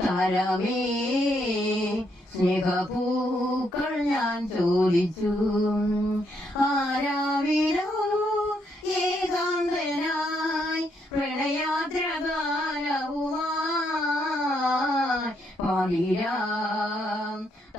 താരമേ സ്നേഹപൂക്കൾ ഞാൻ ചോദിച്ചു ആരാവിലോ ഏകാന്തനായി പ്രണയാദ്രഗാനവുമായി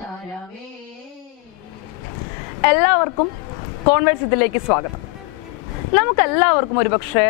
താരമേ. എല്ലാവർക്കും കോൺവേഴ്സ് ഇതിലേക്ക് സ്വാഗതം. നമുക്കെല്ലാവർക്കും ഒരുപക്ഷെ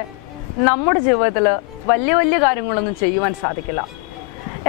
നമ്മുടെ ജീവിതത്തിൽ വലിയ വലിയ കാര്യങ്ങളൊന്നും ചെയ്യുവാൻ സാധിക്കില്ല.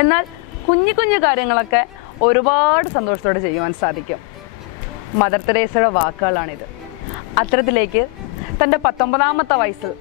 എന്നാൽ കുഞ്ഞു കുഞ്ഞു കാര്യങ്ങളൊക്കെ ഒരുപാട് സന്തോഷത്തോടെ ചെയ്യുവാൻ സാധിക്കും. മദർ തെരേസയുടെ വാക്കുകളാണിത്. അത്തരത്തിലേക്ക് തൻ്റെ 19ാമത്തെ വയസ്സിൽ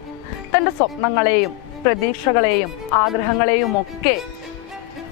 തൻ്റെ സ്വപ്നങ്ങളെയും പ്രതീക്ഷകളെയും ആഗ്രഹങ്ങളെയും ഒക്കെ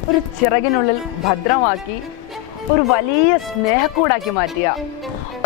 ഒരു ചിറകിനുള്ളിൽ ഭദ്രമാക്കി ഒരു വലിയ സ്നേഹക്കൂടാക്കി മാറ്റിയ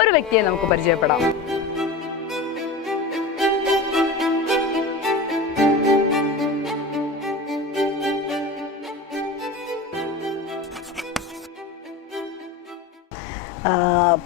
ഒരു വ്യക്തിയെ നമുക്ക് പരിചയപ്പെടാം.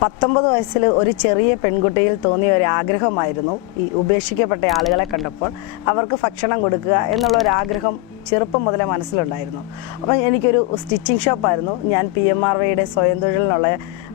പത്തൊമ്പത് വയസ്സിൽ ഒരു ചെറിയ പെൺകുട്ടിയിൽ തോന്നിയ ഒരു ആഗ്രഹമായിരുന്നു ഈ ഉപേക്ഷിക്കപ്പെട്ട ആളുകളെ കണ്ടപ്പോൾ അവർക്ക് ഭക്ഷണം കൊടുക്കുക എന്നുള്ള ഒരു ആഗ്രഹം ചെറുപ്പം മുതലേ മനസ്സിലുണ്ടായിരുന്നു. അപ്പം എനിക്കൊരു സ്റ്റിച്ചിങ് ഷോപ്പായിരുന്നു. ഞാൻ PMRYയുടെ സ്വയം തൊഴിലിനുള്ള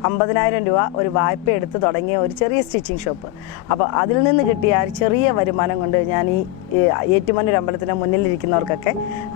50,000 രൂപ ഒരു വായ്പ എടുത്ത് തുടങ്ങിയ ഒരു ചെറിയ സ്റ്റിച്ചിങ് ഷോപ്പ്. അപ്പോൾ അതിൽ നിന്ന് കിട്ടിയ ഒരു ചെറിയ വരുമാനം കൊണ്ട് ഞാൻ ഈ ഏറ്റുമാനൂർ അമ്പലത്തിൻ്റെ മുന്നിലിരിക്കുന്നവർക്കൊക്കെ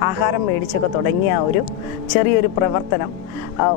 ആഹാരം മേടിച്ചൊക്കെ തുടങ്ങിയ ഒരു ചെറിയൊരു പ്രവർത്തനം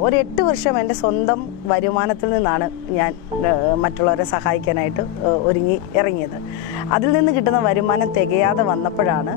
ഒരു 8 വർഷം എൻ്റെ സ്വന്തം വരുമാനത്തിൽ നിന്നാണ് ഞാൻ മറ്റുള്ളവരെ സഹായിക്കാനായിട്ട് ഇറങ്ങിയത്. അതിൽ നിന്ന് കിട്ടുന്ന വരുമാനം തികയാതെ വന്നപ്പോഴാണ്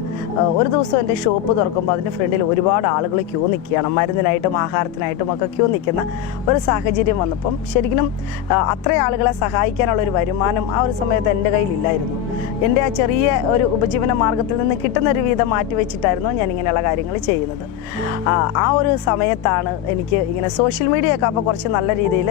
ഒരു ദിവസം എൻ്റെ ഷോപ്പ് തുറക്കുമ്പോൾ അതിൻ്റെ ഫ്രണ്ടിൽ ഒരുപാട് ആളുകൾ ക്യൂ നിൽക്കുകയാണ്. മരുന്നിനായിട്ടും ആഹാരത്തിനായിട്ടും ഒക്കെ ക്യൂ നിൽക്കുന്ന ഒരു സാഹചര്യം വന്നപ്പം ശരിക്കും അത്രയും ആളുകളെ സഹായിക്കാനുള്ളൊരു വരുമാനം ആ ഒരു സമയത്ത് എൻ്റെ കയ്യിലില്ലായിരുന്നു. എൻ്റെ ആ ചെറിയ ഒരു ഉപജീവന മാർഗത്തിൽ നിന്ന് കിട്ടുന്നൊരു വീതം മാറ്റി വെച്ചിട്ടായിരുന്നു ഞാൻ ഇങ്ങനെയുള്ള കാര്യങ്ങൾ ചെയ്യുന്നത്. ആ ഒരു സമയത്താണ് എനിക്ക് ഇങ്ങനെ സോഷ്യൽ മീഡിയയൊക്കെ അപ്പോൾ കുറച്ച് നല്ല രീതിയിൽ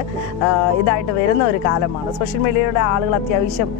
ഇതായിട്ട് വരുന്ന ഒരു കാലമാണ്. സോഷ്യൽ മീഡിയയുടെ ആളുകൾ അത്യാവശ്യം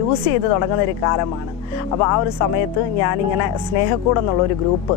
യൂസ് ചെയ്ത് തുടങ്ങുന്ന ഒരു കാലമാണ്. അപ്പോൾ ആ ഒരു സമയത്ത് ഞാനിങ്ങനെ സ്നേഹക്കൂടെന്നുള്ളൊരു ഗ്രൂപ്പ്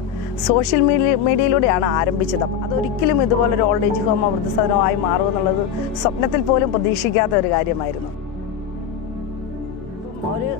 സോഷ്യൽ മീഡിയയിലൂടെയാണ് ആരംഭിച്ചത്. അപ്പം അതൊരിക്കലും ഇതുപോലൊരു ഓൾഡ് ഏജ് ഹോമോ വൃദ്ധസദനമായി മാറുമെന്നുള്ളത് സ്വപ്നത്തിൽ പോലും പ്രതീക്ഷിക്കാത്ത ഒരു കാര്യമായിരുന്നു. ഒരു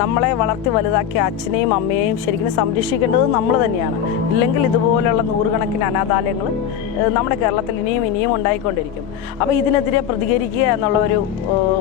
നമ്മളെ വളർത്തി വലുതാക്കിയ അച്ഛനെയും അമ്മയെയും ശരിക്കും സംരക്ഷിക്കേണ്ടത് നമ്മൾ തന്നെയാണ്. ഇല്ലെങ്കിൽ ഇതുപോലുള്ള നൂറുകണക്കിന് അനാഥാലയങ്ങൾ നമ്മുടെ കേരളത്തിൽ ഇനിയും ഉണ്ടായിക്കൊണ്ടിരിക്കും. അപ്പോൾ ഇതിനെതിരെ പ്രതികരിക്കുക എന്നുള്ള ഒരു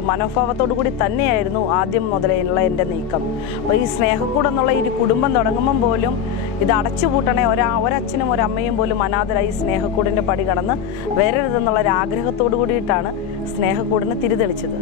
മനോഭാവത്തോടു കൂടി തന്നെയായിരുന്നു ആദ്യം മുതലുള്ള എൻ്റെ നീക്കം. അപ്പോൾ ഈ സ്നേഹക്കൂടെന്നുള്ള ഈ കുടുംബം തുടങ്ങുമ്പം പോലും ഇത് അടച്ചുപൂട്ടണേ, ഒരച്ഛനും ഒരമ്മയും പോലും അനാഥരായി സ്നേഹക്കൂടിൻ്റെ പടി കടന്ന് വരരുതെന്നുള്ളൊരു ആഗ്രഹത്തോടു കൂടിയിട്ടാണ് സ്നേഹക്കൂടിന് തിരിതെളിച്ചത്.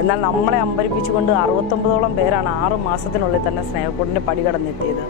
എന്നാൽ നമ്മളെ അമ്പരിപ്പിച്ചുകൊണ്ട് 69ഓളം പേരാണ് 6 മാസത്തിനുള്ളിൽ തന്നെ സ്നേഹക്കൂടിൻ്റെ പടി കടന്നെത്തിയത്.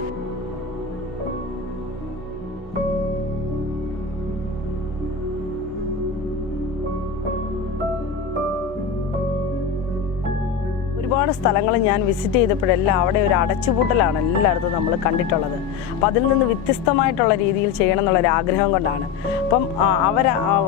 ഒരുപാട് സ്ഥലങ്ങൾ ഞാൻ വിസിറ്റ് ചെയ്തപ്പോഴെല്ലാം അവിടെ ഒരു അടച്ചുപൂട്ടലാണ് എല്ലായിടത്തും നമ്മൾ കണ്ടിട്ടുള്ളത്. അപ്പം അതിൽ നിന്ന് വ്യത്യസ്തമായിട്ടുള്ള രീതിയിൽ ചെയ്യണം എന്നുള്ളൊരു ആഗ്രഹം കൊണ്ടാണ്. അപ്പം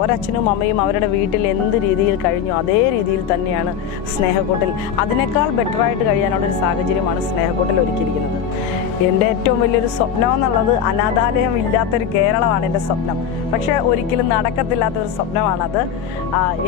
ഒരച്ഛനും അമ്മയും അവരുടെ വീട്ടിൽ എന്ത് രീതിയിൽ കഴിഞ്ഞു അതേ രീതിയിൽ തന്നെയാണ് സ്നേഹക്കൂട്ടിൽ. അതിനേക്കാൾ ബെറ്ററായിട്ട് കഴിയാനുള്ളൊരു സാഹചര്യമാണ് സ്നേഹക്കൂട്ടിൽ ഒരുക്കിയിരിക്കുന്നത്. എൻ്റെ ഏറ്റവും വലിയൊരു സ്വപ്നം എന്നുള്ളത് അനാഥാലയം ഇല്ലാത്തൊരു കേരളമാണ് എൻ്റെ സ്വപ്നം. പക്ഷേ ഒരിക്കലും നടക്കത്തില്ലാത്തൊരു സ്വപ്നമാണത്.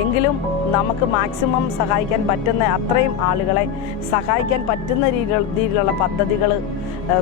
എങ്കിലും നമുക്ക് മാക്സിമം സഹായിക്കാൻ പറ്റുന്ന അത്രയും ആളുകളെ സഹായിക്കാൻ പറ്റുന്ന രീതിയിലുള്ള പദ്ധതികൾ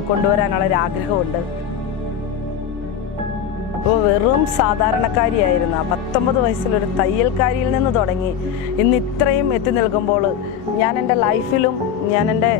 കൊണ്ടുവരാനുള്ളൊരാഗ്രഹമുണ്ട്. അപ്പോൾ വെറും സാധാരണക്കാരിയായിരുന്ന 19 വയസ്സിലൊരു തയ്യൽക്കാരിയിൽ നിന്ന് തുടങ്ങി ഇന്ന് ഇത്രയും എത്തി നിൽക്കുമ്പോൾ ഞാൻ എൻ്റെ ലൈഫിലും ഞാൻ എൻ്റെ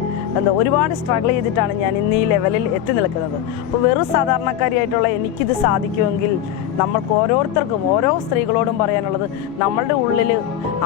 ഒരുപാട് സ്ട്രഗിൾ ചെയ്തിട്ടാണ് ഞാൻ ഇന്ന് ഈ ലെവലിൽ എത്തി നിൽക്കുന്നത്. അപ്പോൾ വെറും സാധാരണക്കാരിയായിട്ടുള്ള എനിക്കിത് സാധിക്കുമെങ്കിൽ നമ്മൾക്ക് ഓരോരുത്തർക്കും ഓരോ സ്ത്രീകളോടും പറയാനുള്ളത് നമ്മളുടെ ഉള്ളിൽ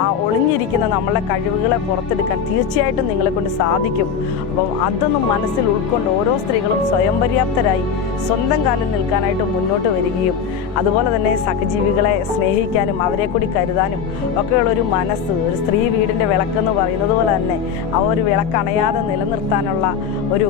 ആ ഒളിഞ്ഞിരിക്കുന്ന നമ്മളുടെ കഴിവുകളെ പുറത്തെടുക്കാൻ തീർച്ചയായിട്ടും നിങ്ങളെ കൊണ്ട് സാധിക്കും. അപ്പം അതൊന്നും മനസ്സിൽ ഉൾക്കൊണ്ട് ഓരോ സ്ത്രീകളും സ്വയം പര്യാപ്തരായി സ്വന്തം കാലിൽ നിൽക്കാനായിട്ട് മുന്നോട്ട് വരികയും അതുപോലെ തന്നെ സഹജീവികളെ സ്നേഹിക്കാനും അവരെ കൂടി കരുതാനും ഒക്കെയുള്ളൊരു മനസ്സ്, ഒരു സ്ത്രീ വീടിൻ്റെ വിളക്കെന്ന് പറയുന്നത് പോലെ തന്നെ ആ ഒരു വിളക്കണയാതെ നിലനിർത്താനുള്ള ഒരു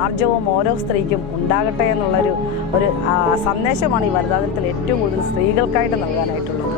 ആർജവം ഓരോ സ്ത്രീക്കും ഉണ്ടാകട്ടെ എന്നുള്ളൊരു സന്ദേശമാണ് ഈ വനിതാദിനത്തിൽ ഏറ്റവും കൂടുതൽ സ്ത്രീകൾക്കായിട്ട് നൽകാനായിട്ടുള്ളത്.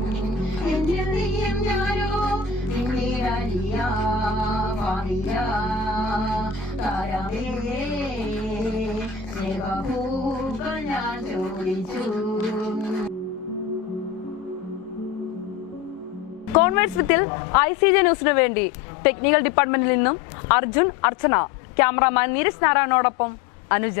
കോൺവേഴ്സ് വിത്തിൽ ICJ ന്യൂസിനു വേണ്ടി ടെക്നിക്കൽ ഡിപ്പാർട്ട്മെന്റിൽ നിന്നും അർജുൻ, അർച്ചന, ക്യാമറാമാൻ നീരജ് നാരായണോടൊപ്പം അനുജ.